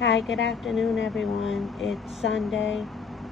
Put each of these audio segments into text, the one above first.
Hi, good afternoon, everyone. It's Sunday.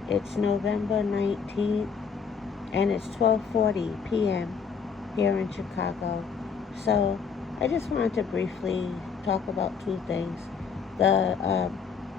It's November 19th, and it's 12:40 p.m. here in Chicago. So, I just wanted to briefly talk about two things. The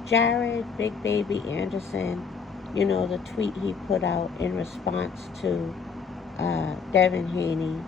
Jared Big Baby Anderson, the tweet he put out in response to Devin Haney.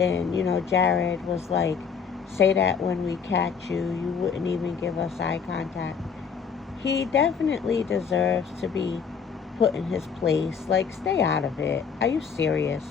And, Jared was like, say that when we catch you, you wouldn't even give us eye contact. He definitely deserves to be put in his place. Like, stay out of it. Are you serious?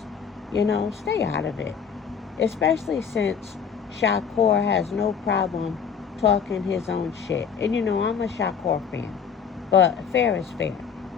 Stay out of it. Especially since Shakur has no problem talking his own shit. And I'm a Shakur fan. But fair is fair.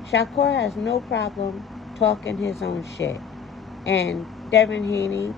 Shakur has no problem talking his own shit. And Devin Haney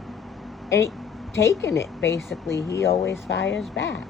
ain't taking it, basically. He always fires back.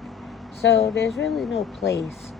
So there's really no place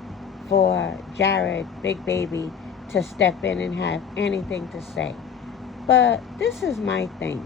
for Jared, Big Baby, to step in and have anything to say. But this is my thing.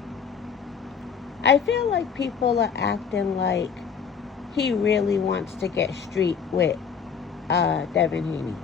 I feel like people are acting like he really wants to get street with Devin Haney.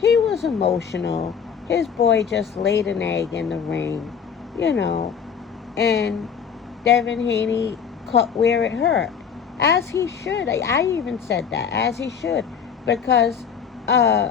He was emotional. His boy just laid an egg in the ring, you know, and Devin Haney cut where it hurt. As he should. I even said that. As he should. Because uh,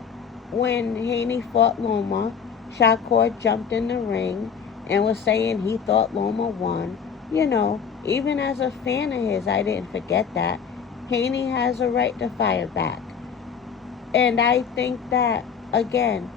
when Haney fought Loma, Shakur jumped in the ring and was saying he thought Loma won. Even as a fan of his, I didn't forget that. Haney has a right to fire back. And I think that, again,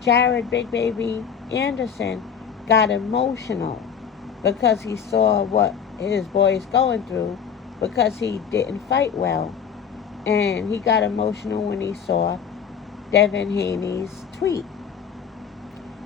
Jared Big Baby Anderson got emotional because he saw what his boy is going through because he didn't fight well. And he got emotional when he saw Devin Haney's tweet.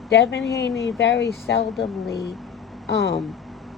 Devin Haney very seldomly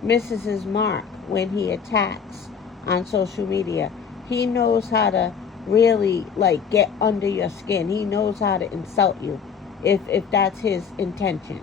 misses his mark when he attacks on social media. He knows how to really get under your skin. He knows how to insult you if that's his intention.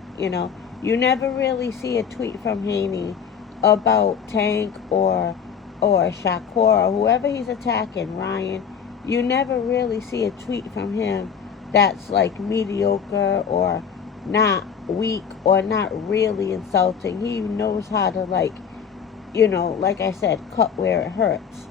You never really see a tweet from Haney about Tank or Shakur or whoever he's attacking, Ryan. You never really see a tweet from him that's mediocre or not weak or not really insulting. He knows how to like I said, cut where it hurts.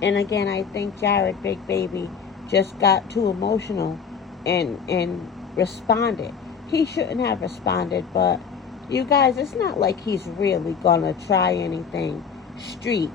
And again, I think Jared Big Baby just got too emotional and responded. He shouldn't have responded, but you guys, it's not like he's really gonna try anything street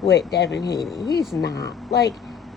with Devin Haney. He's not.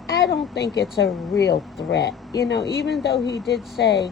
I don't think it's a real threat. Even though he did say,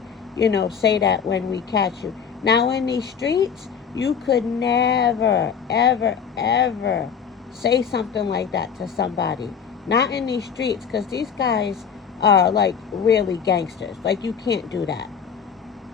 say that when we catch you. Now, in these streets, you could never, ever, ever say something like that to somebody. Not in these streets, because these guys are really gangsters. You can't do that.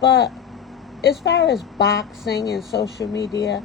But as far as boxing and social media,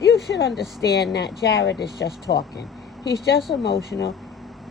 you should understand that Jared is just talking. He's just emotional.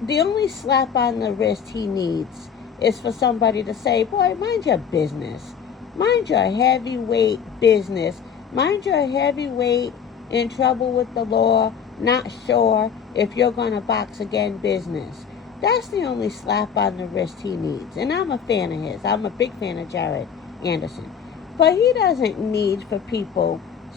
The only slap on the wrist he needs is for somebody to say, boy, mind your business. Mind your heavyweight business. Mind your heavyweight in trouble with the law, not sure if you're going to box again business. That's the only slap on the wrist he needs. And I'm a fan of his. I'm a big fan of Jared Anderson. But he doesn't need for people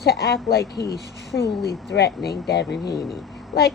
to act like he's truly threatening Devin Haney.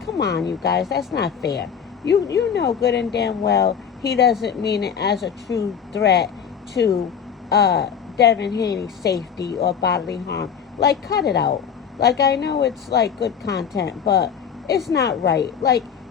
Come on, you guys, that's not fair. You know good and damn well he doesn't mean it as a true threat to Devin Haney's safety or bodily harm. Cut it out. I know it's good content, but it's not right.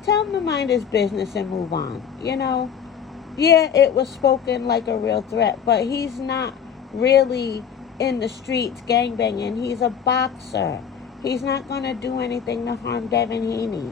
Tell him to mind his business and move on. Yeah, it was spoken like a real threat, but he's not really in the streets gangbanging. He's a boxer. He's not going to do anything to harm Devin Haney.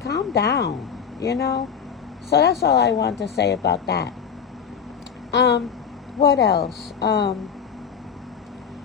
Calm down, So that's all I want to say about that. What else?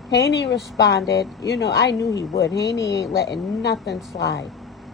Haney responded. I knew he would. Haney ain't letting nothing slide.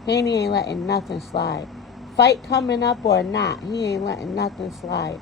Haney ain't letting nothing slide. Fight coming up or not, he ain't letting nothing slide.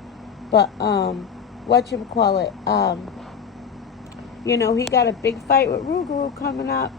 But, whatchamacallit, he got a big fight with Rougarou coming up.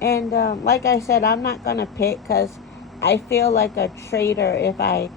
And, like I said, I'm not going to pick because I feel like a traitor if I,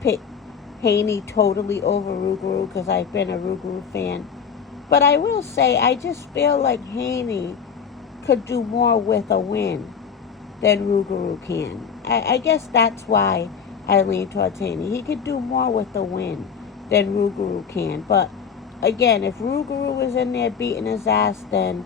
pick Haney totally over Rougarou because I've been a Rougarou fan. But I will say, I just feel like Haney could do more with a win than Rougarou can. I guess that's why I lean towards Haney. He could do more with a win than Rougarou can. But again, if Rougarou is in there beating his ass, then,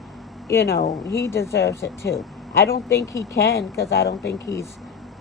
he deserves it too. I don't think he can because I don't think he's,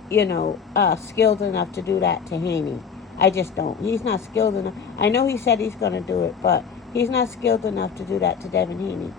skilled enough to do that to Haney. I just don't. He's not skilled enough. I know he said he's going to do it, but he's not skilled enough to do that to Devin Haney.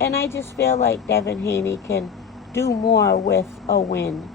And I just feel like Devin Haney can do more with a win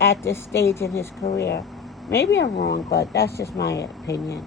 at this stage in his career. Maybe I'm wrong, but that's just my opinion.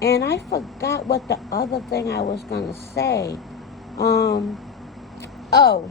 And I forgot what the other thing I was going to say.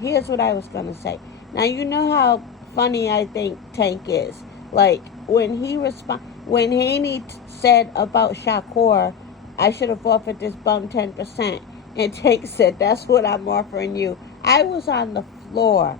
Here's what I was going to say. Now, you know how funny I think Tank is. Like, when Haney said about Shakur, I should have offered this bum 10%. And Tank said, that's what I'm offering you. I was on the floor.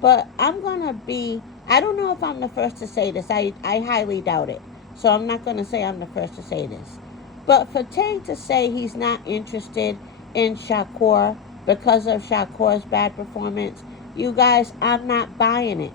But I'm going to be, I don't know if I'm the first to say this. I highly doubt it. So I'm not going to say I'm the first to say this. But for Tank to say he's not interested in Shakur because of Shakur's bad performance, you guys, I'm not buying it.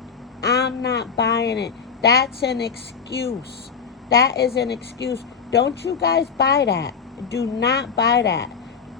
That's an excuse. That is an excuse. Don't you guys buy that. Do not buy that.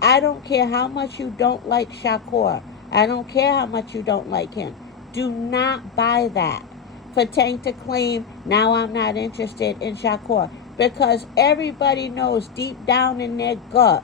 I don't care how much you don't like Shakur. I don't care how much you don't like him. Do not buy that. For Tank to claim, now I'm not interested in Shakur. Because everybody knows deep down in their gut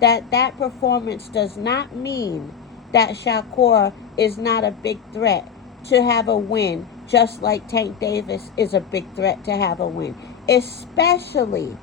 that performance does not mean that Shakur is not a big threat to have a win, just like Tank Davis is a big threat to have a win. Especially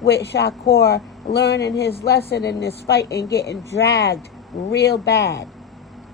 with Shakur learning his lesson in this fight and getting dragged real bad.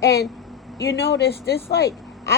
And you notice this, I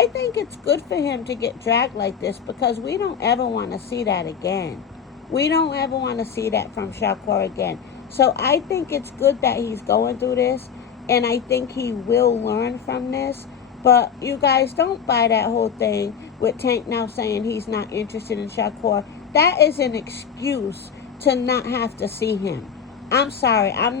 think it's good for him to get dragged like this because we don't ever want to see that again. We don't ever want to see that from Shakur again. So I think it's good that he's going through this, and I think he will learn from this. But you guys, don't buy that whole thing with Tank now saying he's not interested in Shakur. That is an excuse to not have to see him. I'm sorry, I'm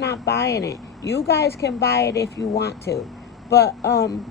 not buying it. You guys can buy it if you want to. But I'm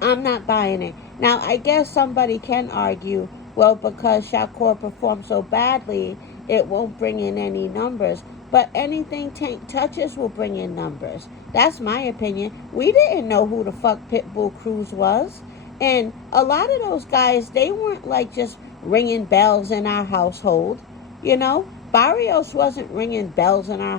not buying it. Now, I guess somebody can argue, well, because Shakur performed so badly, it won't bring in any numbers. But anything Tank touches will bring in numbers. That's my opinion. We didn't know who the fuck Pitbull Cruz was. And a lot of those guys, they weren't just ringing bells in our household. Barrios wasn't ringing bells in our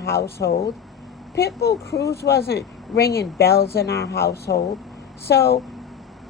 household. Pitbull Cruz wasn't ringing bells in our household. So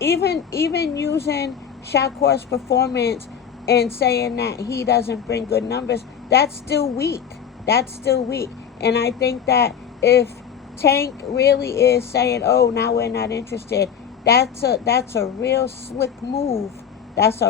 even using Shakur's performance and saying that he doesn't bring good numbers, that's still weak. And I think that if Tank really is saying, oh, now we're not interested, that's a real slick move. Because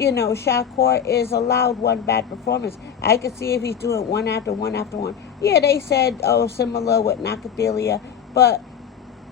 Shakur is allowed one bad performance. I could see if he's doing one after one after one. Yeah, they said, similar with Nakathelia, but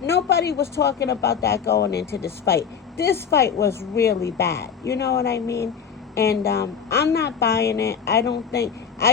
nobody was talking about that going into this fight. This fight was really bad. You know what I mean? And I'm not buying it. I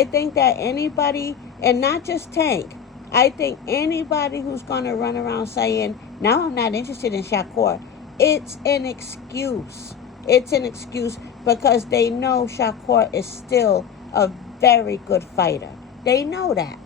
think that anybody, and not just Tank, I think anybody who's going to run around saying, now I'm not interested in Shakur, it's an excuse. It's an excuse because they know Shakur is still a very good fighter. They know that.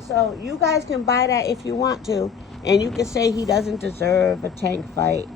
So you guys can buy that if you want to. And you can say he doesn't deserve a Tank fight.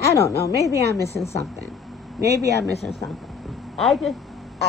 I don't know. Maybe I'm missing something. I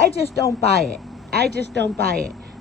just don't buy it.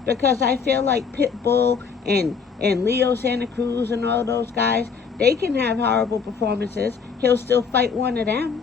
Because I feel like Pitbull and Leo Santa Cruz and all those guys, they can have horrible performances. He'll still fight one of them.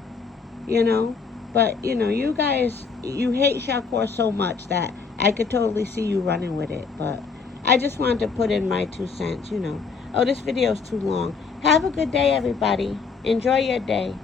But, you guys, you hate Shakur so much that I could totally see you running with it. But I just wanted to put in my 2 cents, Oh, this video is too long. Have a good day, everybody. Enjoy your day.